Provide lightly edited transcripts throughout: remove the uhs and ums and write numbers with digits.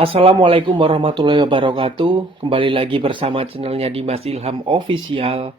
Assalamualaikum warahmatullahi wabarakatuh. Kembali lagi bersama channelnya Dimas Ilham Official.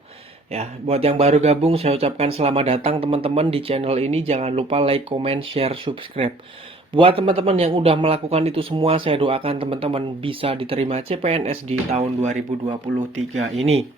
Ya, buat yang baru gabung saya ucapkan selamat datang teman-teman di channel ini. Jangan lupa like, comment, share, subscribe. Buat teman-teman yang udah melakukan itu semua, saya doakan teman-teman bisa diterima CPNS di tahun 2023 ini.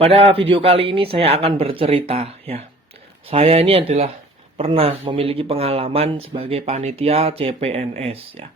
Pada video kali ini saya akan bercerita ya. Saya ini adalah pernah memiliki pengalaman sebagai panitia CPNS ya.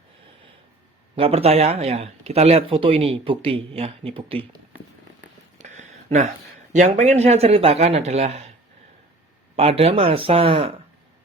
Nggak percaya ya, kita lihat foto ini, bukti ya, ini bukti. Nah, yang pengen saya ceritakan adalah pada masa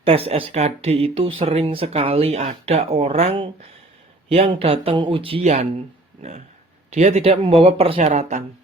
tes SKD itu sering sekali ada orang yang datang ujian. Nah, dia tidak membawa persyaratan.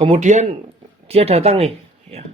Kemudian dia datang nih, ya,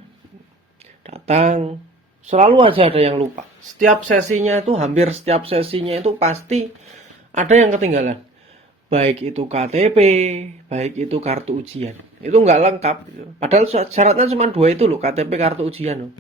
datang. Selalu aja ada yang lupa. Setiap sesinya itu, hampir setiap sesinya itu pasti ada yang ketinggalan. Baik itu KTP, baik itu kartu ujian. Itu nggak lengkap. Padahal syaratnya cuma dua itu loh, KTP, kartu ujian loh.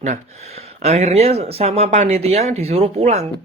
Nah, akhirnya sama panitia disuruh pulang.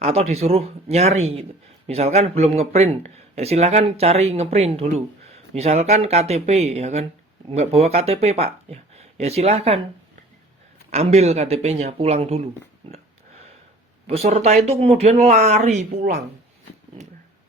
Atau disuruh nyari. Misalkan belum ngeprint, ya silahkan cari ngeprint dulu. Misalkan KTP, ya kan, nggak bawa KTP pak, ya silahkan ambil KTP-nya, pulang dulu. Nah, peserta itu kemudian lari pulang.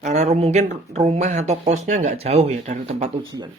Karena mungkin rumah atau kosnya nggak jauh ya dari tempat ujian.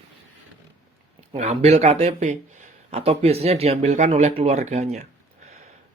Ngambil KTP. Atau biasanya diambilkan oleh keluarganya.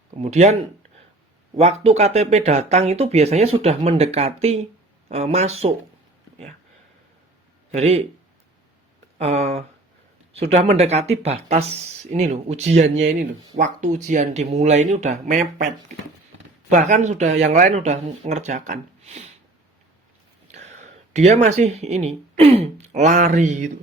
Kemudian waktu KTP datang itu biasanya sudah mendekati masuk. Ya. Jadi sudah mendekati batas ini loh, ujiannya ini loh. Waktu ujian dimulai ini udah mepet. Bahkan sudah yang lain udah ngerjakan. Dia masih ini lari gitu.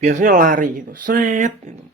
Biasanya lari gitu, seret gitu.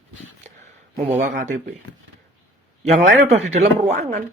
Membawa KTP. Yang lain udah di dalam ruangan.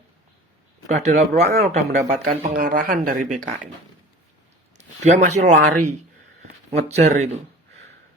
Udah mendapatkan pengarahan dari BKN. Dia masih lari ngejar itu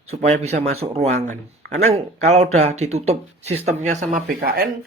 supaya bisa masuk ruangan. Karena kalau udah ditutup sistemnya sama BKN,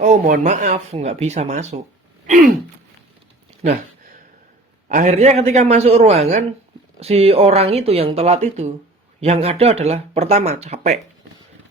oh mohon maaf, nggak bisa masuk. Nah, akhirnya ketika masuk ruangan, si orang itu yang telat itu, yang ada adalah pertama capek,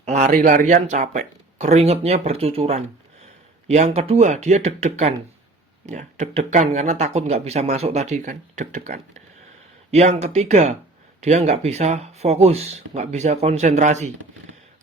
lari-larian capek, keringetnya bercucuran. Yang kedua dia deg-degan, ya deg-degan karena takut nggak bisa masuk tadi kan, deg-degan. Yang ketiga dia nggak bisa fokus, nggak bisa konsentrasi.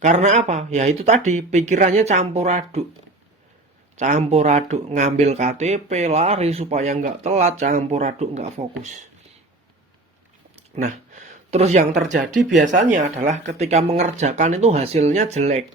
Karena apa? Ya itu tadi, pikirannya campur aduk. Campur aduk, ngambil KTP, lari supaya nggak telat, campur aduk, nggak fokus. Nah, terus yang terjadi biasanya adalah ketika mengerjakan itu hasilnya jelek.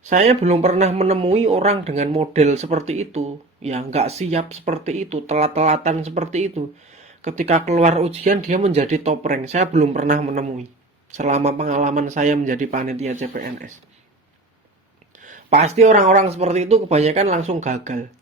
Saya belum pernah menemui orang dengan model seperti itu. Ya nggak siap seperti itu, telat-telatan seperti itu. Ketika keluar ujian dia menjadi top rank. Saya belum pernah menemui selama pengalaman saya menjadi panitia CPNS. Pasti orang-orang seperti itu kebanyakan langsung gagal.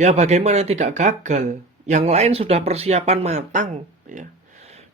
Ya bagaimana tidak gagal? Yang lain sudah persiapan matang. Ya.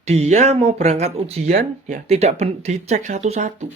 Dia mau berangkat ujian, ya tidak dicek satu-satu.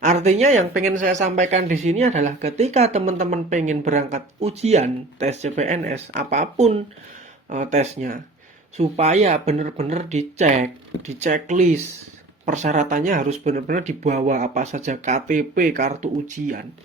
Artinya yang pengen saya sampaikan di sini adalah ketika teman-teman pengen berangkat ujian tes CPNS apapun tesnya, supaya benar-benar dicek, di checklist. Persyaratannya harus benar-benar dibawa apa saja, KTP, kartu ujian.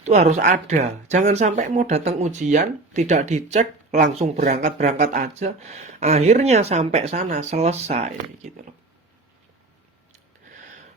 Itu harus ada. Jangan sampai mau datang ujian, tidak dicek, langsung berangkat-berangkat aja. Akhirnya sampai sana selesai gitu loh.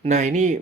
Nah, ini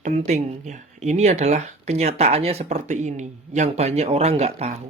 penting ya. Ini adalah kenyataannya seperti ini yang banyak orang nggak tahu.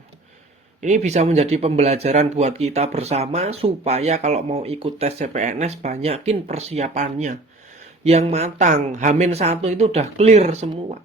Ini bisa menjadi pembelajaran buat kita bersama supaya kalau mau ikut tes CPNS banyakin persiapannya yang matang. H-1 itu udah clear semua.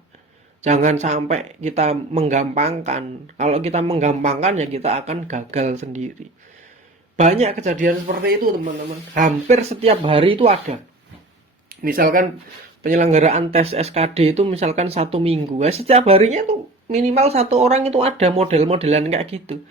Jangan sampai kita menggampangkan. Kalau kita menggampangkan ya kita akan gagal sendiri. Banyak kejadian seperti itu teman-teman. Hampir setiap hari itu ada. Misalkan penyelenggaraan tes SKD itu misalkan 1 minggu. Ya setiap harinya tuh minimal 1 orang itu ada model-modelan kayak gitu.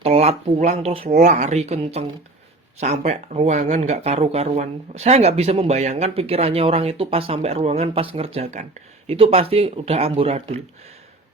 Telat pulang terus lari kenceng sampai ruangan nggak karu-karuan. Saya nggak bisa membayangkan pikirannya orang itu pas sampai ruangan pas ngerjakan. Itu pasti udah amburadul.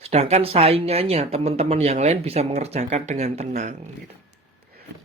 Sedangkan saingannya teman-teman yang lain bisa mengerjakan dengan tenang gitu.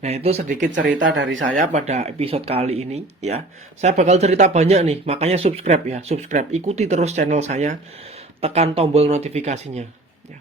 Nah, itu sedikit cerita dari saya pada episode kali ini ya. Saya bakal cerita banyak nih, makanya subscribe ya, subscribe. Ikuti terus channel saya, tekan tombol notifikasinya ya.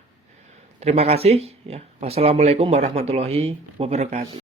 Terima kasih ya. Wassalamualaikum warahmatullahi wabarakatuh.